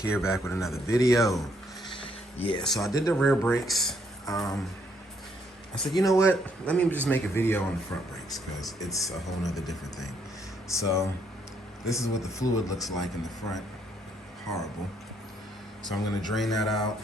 here, back with another video. Yeah, so I did the rear brakes. I said, you know what? Let me just make a video on the front brakes because it's a whole nother different thing. So this is what the fluid looks like in the front. Horrible. So I'm gonna drain that out,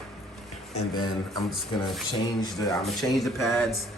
and then I'm just gonna change the pads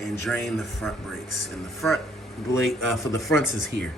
and drain the front brakes. And the front blade for the fronts is here.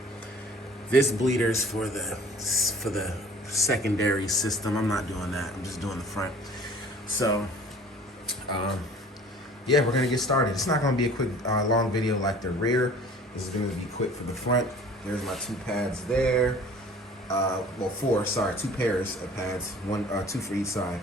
This bleeder's for the secondary system. I'm not doing that. I'm just doing the front. So yeah, we're gonna get started. It's not gonna be a quick long video like the rear. This is gonna be quick for the front. There's my two pads there. Well, two pairs of pads, two for each side.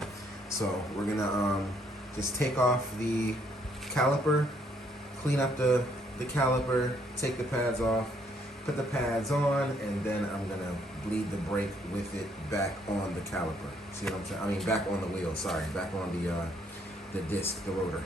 So we're gonna just take off the caliper, clean up the caliper, take the pads off, put the pads on, and then I'm gonna bleed the brake with it back on the caliper. See what I'm saying? I mean, back on the wheel. Sorry, back on the disc, the rotor.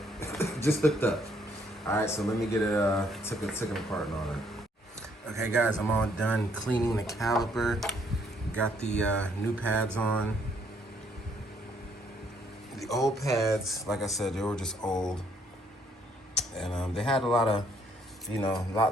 Just hooked up. All right, so let me get it took it apart and all that. Okay, guys, I'm all done cleaning the caliper. Got the new pads on. The old pads, like I said, they were just old, and they had a lot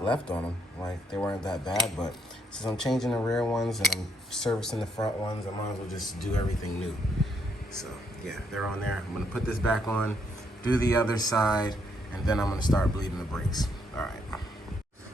left on them. Like, they weren't that bad, but since I'm changing the rear ones and I'm servicing the front ones, I might as well just do everything new. So yeah, they're on there. I'm gonna put this back on, do the other side, and then I'm gonna start bleeding the brakes. All right.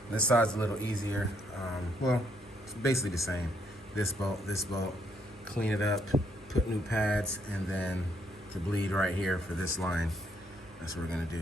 This side's a little easier. Well, it's basically the same. This bolt, clean it up, put new pads, and then to bleed right here for this line. That's what we're gonna do.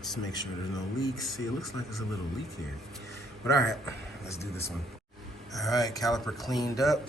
Just make sure there's no leaks. See, it looks like there's a little leak here. But all right, let's do this one. All right, caliper cleaned up,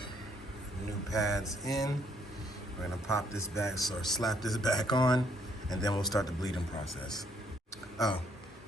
new pads in. We're gonna pop this back, or slap this back on, and then we'll start the bleeding process. Oh,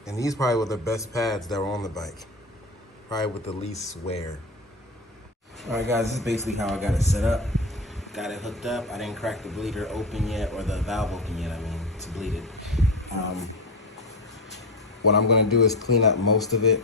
and these probably were the best pads that were on the bike. Probably with the least wear. All right, guys, this is basically how I got it set up. Got it hooked up. I didn't crack the bleeder open yet, or the valve open yet, to bleed it. What I'm gonna do is clean up most of it.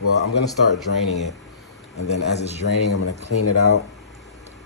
Well, I'm gonna start draining it, and then as it's draining, I'm gonna clean it out,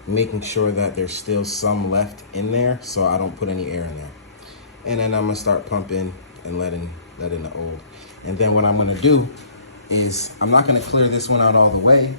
making sure that there's still some left in there so I don't put any air in there. And then I'm gonna start pumping and letting the old. And then what I'm gonna do is, I'm not gonna clear this one out all the way.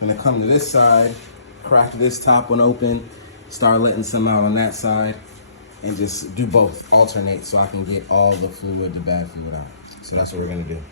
I'm gonna come to this side, crack this top one open, start letting some out on that side, and just do both, alternate, so I can get all the fluid, the bad fluid out. So that's what we're gonna do.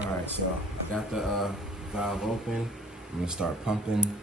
All right, so I got the valve open. I'm gonna start pumping.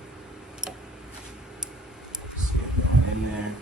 Let's get that in there.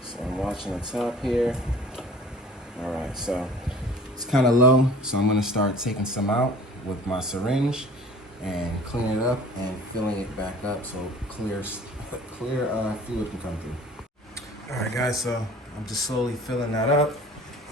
So I'm watching the top here. All right, so it's kind of low, so I'm gonna start taking some out with my syringe and clean it up and filling it back up so clear fluid can come through. All right, guys, so I'm just slowly filling that up.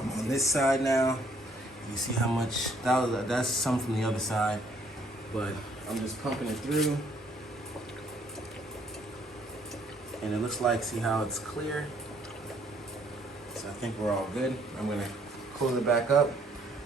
I'm on this side now. You see how much, that's some from the other side, but I'm just pumping it through. And it looks like, see how it's clear? So I think we're all good. I'm gonna close it back up,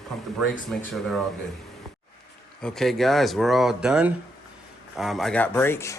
pump the brakes, make sure they're all good. Okay, guys, we're all done. I got brake.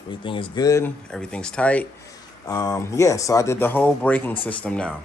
Everything is good, everything's tight. Yeah, so I did the whole braking system now.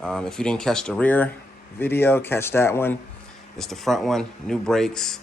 If you didn't catch the rear video, catch that one. It's the front one, new brakes,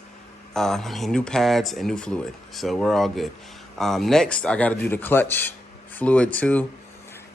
new pads and new fluid. So we're all good. Next, I gotta do the clutch fluid too.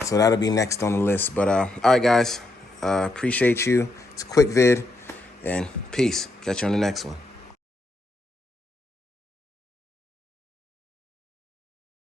So that'll be next on the list. But all right, guys, appreciate you. It's a quick vid, and peace. Catch you on the next one.